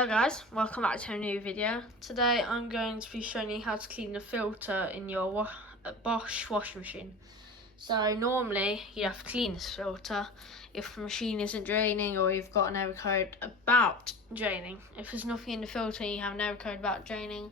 Hello guys, welcome back to a new video. Today I'm going to be showing you how to clean the filter in your Bosch washing machine. So normally you have to clean this filter if the machine isn't draining or you've got an error code about draining. If there's nothing in the filter and you have an error code about draining,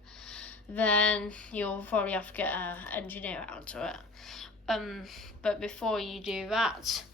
then you'll probably have to get an engineer out to it. But before you do that,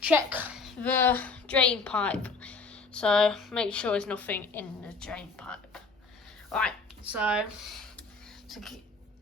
check the drain pipe. So make sure there's nothing in the drain pipe. Right, so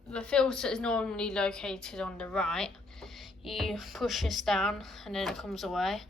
the filter is normally located on the right. You push this down and then it comes away.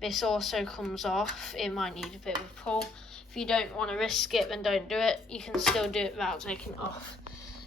This also comes off. It might need a bit of a pull. If you don't want to risk it, then don't do it. You can still do it without taking it off.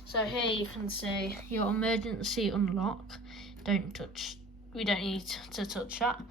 So here you can see your emergency unlock. We don't need to touch that.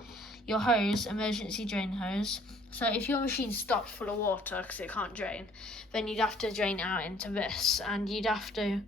Your hose, emergency drain hose. So if your machine stopped full of water because it can't drain, then you'd have to drain it out into this, and you have to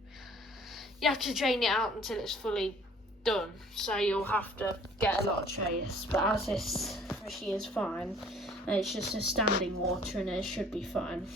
drain it out until it's fully done. So you'll have to get a lot of trays. But as this machine is fine, and it's just a standing water, and it should be fine,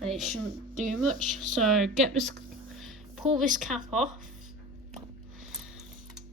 and it shouldn't do much. So pull this cap off,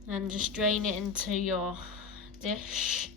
and just drain it into your dish.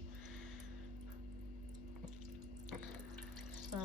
So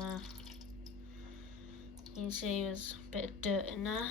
you can see there's a bit of dirt in there.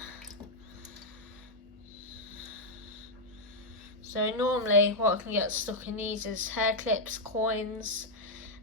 So normally what can get stuck in these is hair clips, coins,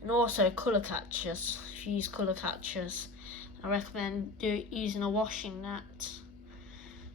and also colour catchers. If you use colour catchers, I recommend using a washing net.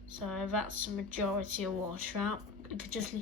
So that's the majority of water out. You could just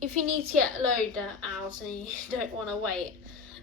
if you need to get a load out and you don't want to wait,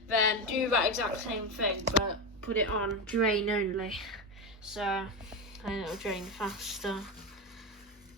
then do that exact same thing, but put it on drain only, so then it'll drain faster.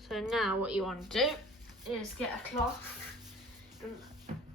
So now what you want to do is get a cloth.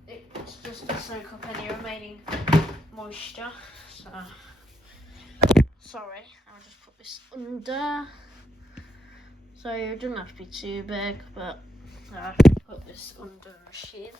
It's just to soak up any remaining moisture. So sorry, I'll just put this under. So it doesn't have to be too big, but I put this under the machine.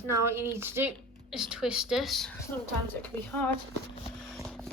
So now what you need to do is twist this. Sometimes it can be hard.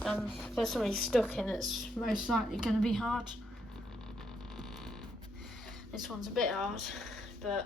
If there's something stuck in, it's most likely going to be hard. This one's a bit hard, but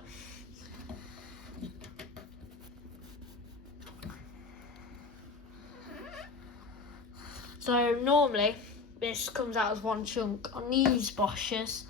so normally this comes out as one chunk. On these Bosches,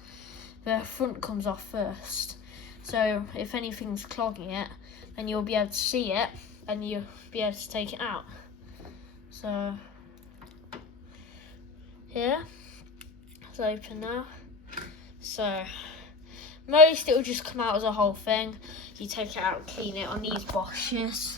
the front comes off first. So if anything's clogging it, then you'll be able to see it and you'll be able to take it out. So here, it's open now. So most it will just come out as a whole thing. You take it out and clean it. On these Bosches,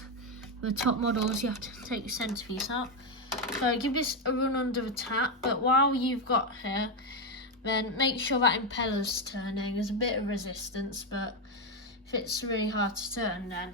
the top models, you have to take the centrepiece out. So give this a run under the tap, but while you've got here, then make sure that impeller's turning. There's a bit of resistance, but if it's really hard to turn, then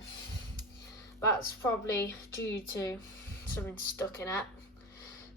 that's probably due to something stuck in it.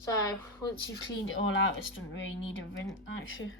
So once you've cleaned it all out, it doesn't really need a rinse actually.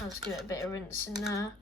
I'll just give it a bit of rinse in there.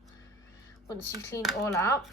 Once you've cleaned it all out,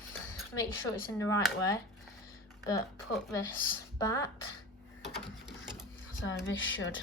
make sure it's in the right way, but put this back. So this should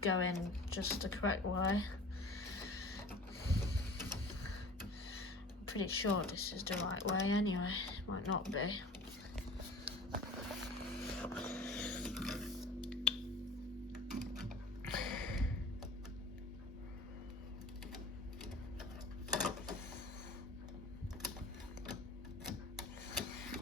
go in just the correct way. I'm pretty sure this is the right way anyway. It might not be.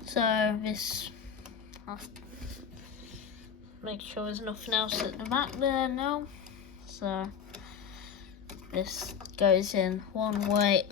So this, I'll make sure there's nothing else at the back there now. So this goes in one way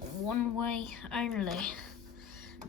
only.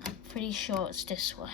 I'm pretty sure it's this way.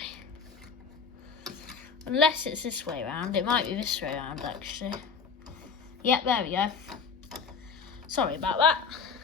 Unless it's this way around, it might be this way around actually. Yep, there we go. Sorry about that.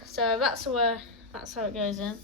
So that's how it goes in.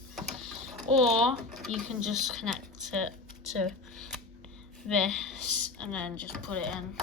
Or you can just connect it to this and then just put it in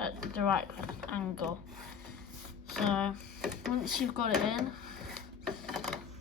at the right angle. So once you've got it in,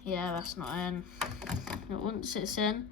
yeah, that's not in. But once it's in,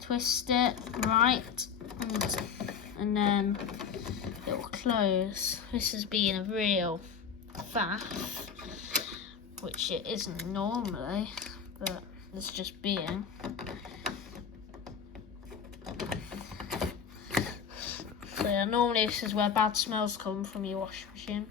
twist it right and and then it will close. This is being a real faff, which it isn't normally, but it's just being. So yeah, normally this is where bad smells come from your washing machine.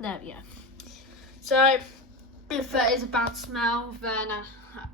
There we go. So if there is a bad smell, then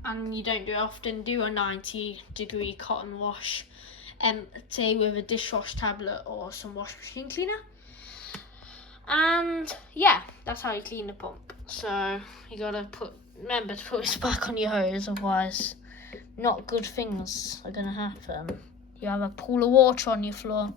and you don't do it often, do a 90-degree cotton wash empty with a dishwash tablet or some washing machine cleaner. And yeah, that's how you clean the pump. So you gotta remember to put this back on your hose, otherwise not good things are gonna happen. You have a pool of water on your floor.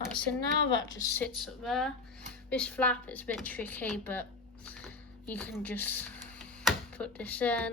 That's in now, that just sits up there. This flap is a bit tricky, but you can just put this in,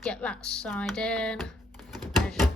get that side in, and just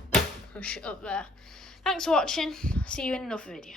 push it up there. Thanks for watching. See you in another video.